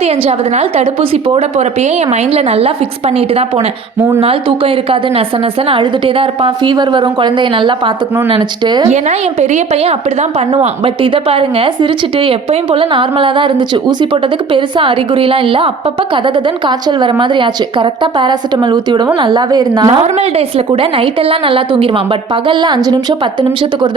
45வது நாள் தடுப்பூசி போட போறப்பயே என் மைண்ட்ல நல்லா ஃபிக்ஸ் பண்ணிட்டு தான் போனேன். 3 நாள் தூக்கம் இருக்காது, நச நசன்னு அழுதுட்டே தான் இருப்பான், ஃபீவர் வரும், குழந்தைய நல்லா பார்த்துக்கணும்னு நினைச்சிட்டு. ஏன்னா என் பெரிய பையன் அப்படிதான் பண்ணுவான். பட் இதை பாருங்க, சிரிச்சுட்டு எப்பயும் போல நார்மலா தான் இருந்துச்சு. ஊசி போட்டதுக்கு பெருசா அறிகுறிலாம் இல்ல. அப்பப்ப கதகதன் காய்ச்சல் வர மாதிரி ஆச்சு. கரெக்டா பேராசிட்டமல் ஊத்தி விடவும் நல்லாவே இருந்தான். நார்மல் டேஸ்ல கூட நைட் எல்லாம் நல்லா தூங்கிடுவான். பட் பகல்ல 5 நிமிஷம் 10 நிமிஷத்துக்கு ஒரு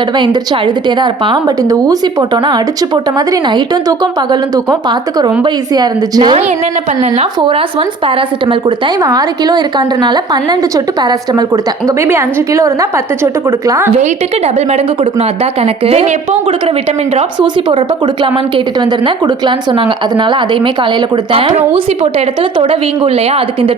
தடவை எந்திரிச்சு அழுதுட்டே தான் இருப்பான். பட் இந்த ஊசி போட்டோன்னா அடிச்சு போட்ட மாதிரி நைட்டும் தூக்கம் பகலும் தூக்கம், பார்த்துக்க ரொம்ப ஈஸியா இருந்துச்சு. நான் என்னென்ன பண்ணேன்னா 4 hours once பேராசிட்டமல் கொடுத்தேன். இவன் 6 கிலோ இருக்கான்றனால 12 சொட்டு பேராசிட்டமல் கொடுத்தேன். உங்க பேபி 5 கிலோ இருந்தா 10 சொட்டு கொடுக்கலாம். வெயிட்டுக்கு டபுள் மடங்கு கொடுக்கணும், அதான் கணக்கு. எப்பவும் கொடுக்குற விட்டமின் டிராப்ஸ் ஊசி போடுறப்ப கொடுக்கலாமான்னு கேட்டுட்டு வந்திருந்தேன். கொடுக்கலான்னு சொன்னாங்க. அதனால அதையுமே காலையில கொடுத்தேன். அப்புறம் ஊசி போட்ட இடத்துல தொட வீங்கும் இல்லையா, அதுக்கு இந்த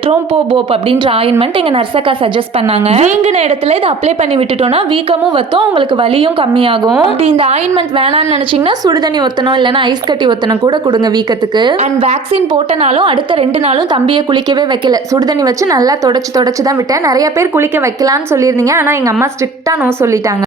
ட்ரோம்போ போப் அப்படின்ற ஆயின்மெண்ட் எங்க நர்சக்கா சஜஸ்ட் பண்ணாங்க. வீங்கின இடத்துல இதை அப்ளை பண்ணி விட்டுட்டோம்னா வீக்கமும் வத்தும், உங்களுக்கு வலியும் கம்மியாகும். அப்படி இந்த ஆயின்மெண்ட் வேணாம்னு நினைச்சீங்கன்னா சுடுதண்ணி ஒத்தணும், இல்லைன்னா ஐஸ் கட்டி ஒத்தனம் கூட கொடுங்க வீக்கத்துக்கு. அண்ட் வேக்சின் போட்டனாலும் அடுத்த 2 நாளும் தம்பியை குளிக்கவே வைக்கல. சுடுதண்ணி வச்சு நல்லா தொடச்சு தான் விட்டேன். நிறைய பேர் குளிக்க வைக்கலான்னு சொல்லியிருந்தீங்க. ஆனா எங்க அம்மா ஸ்ட்ரிக்டா நோ சொல்லிட்டாங்க.